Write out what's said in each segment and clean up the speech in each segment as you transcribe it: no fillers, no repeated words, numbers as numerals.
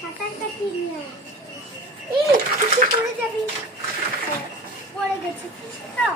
সাঁতারটা কি নিয়ে এই কিছু করে যাবি পড়ে গেছে তো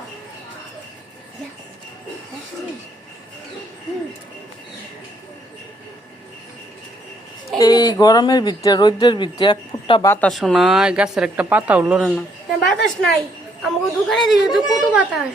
এই গরমের ভিতরে রোদের ভিতরে এক ফুটটা বাতাস নাই, গাছের একটা পাতাও লড়ে না। বাতাস নাই, আমাকে দোকানে দিকে তো কত বাতাস।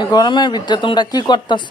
এই গরমের ভিতরে তোমরা কি করতেছ?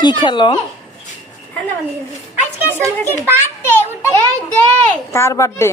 কি খেলো? কার বার্থডে?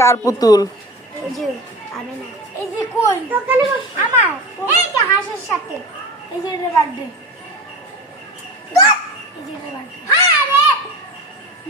কার পুতুল? এই যে কই দোকানে আমার এই যে হাঁসের সাথে এই যে এর বার্থডে এই যে এর বার্থডে আরে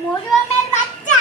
মরিয়মের বাচ্চা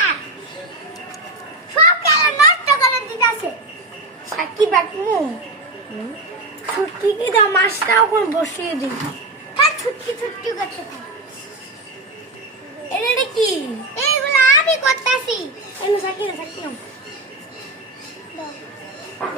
সব খেলা নষ্ট করে দিতেছে সাকি বাকমু ছুটকি কি দাও মাছটাও কোন বসিয়ে দিই কাল ছুটকি ছুটকি করতে এটা কি এইগুলা আমি করতেছি এনে সাকি না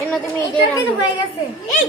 এনে তুমি এই যে হয়ে গেছে এই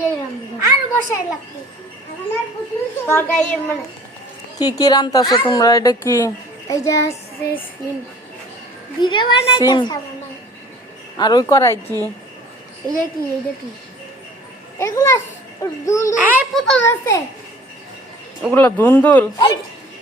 যে রাম আর বসাই লাগবে আমার পুতুল তো তরকারি মানে কি কি রান্তাছো তোমরা? এটা কি? এই যে সিম ভিডিও বানাইতে সাবানা আর ওই করাই কি? এই যে কি এগুলা দুল এই পুতুল আছে ওগুলা ধুন্দুল।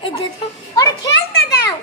এই যে তো ওরে খেলতে দাও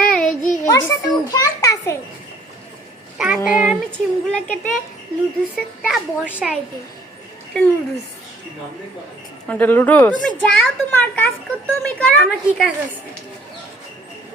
এই যে ওর সাথে ও খেলতাছে তাতে আমি চিমগুলা কেটে নুডলসটা বসাই দিই নুডলস এটা লুডুস। তুমি যাও তোমার কাজ তুমি করো আমার কি কাজ আছে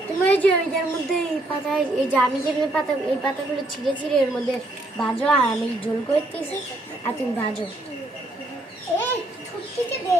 তুমি এই যে এর মধ্যে এই পাতা এই যে আমি যেগুলো পাতা এই পাতাগুলো ছিঁড়ে ছিঁড়ে এর মধ্যে ভাজো আর আমি ঝোল করতেছি আর তুমি ভাজো এই ছুটকিকে দে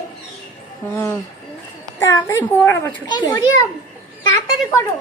তাড়াতাড়ি কর আবার ছুটকি এই মরিয়ম তাড়াতাড়ি করো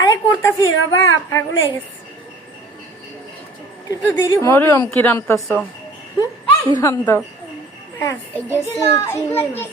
আরে করতেছি বাবা পাগল হয়ে গেছে তুই তো দেরি মরিয়ম কি রান্তাছো? কি রান্দাও? এই যে চিংড়ি মাছ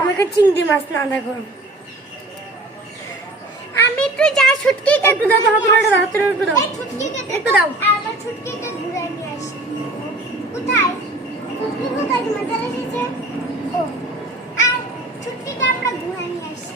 আমাকে চিংড়ি মাছ রান্না করব আমি তুই যা ছুটকি একটু দাও হাতরে একটু দাও এই ছুটকিকে একটু দাও আমার ছুটকিকে ঘুরাই নিয়ে আসি কোথায় ছুটকি কোথায় মজা এসেছে ও আর ছুটকিকে আমরা ঘুরাই নিয়ে আসি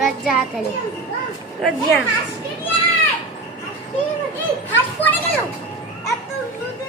রাজা তালে রাজা হাত পড়ে গেল এত দুধ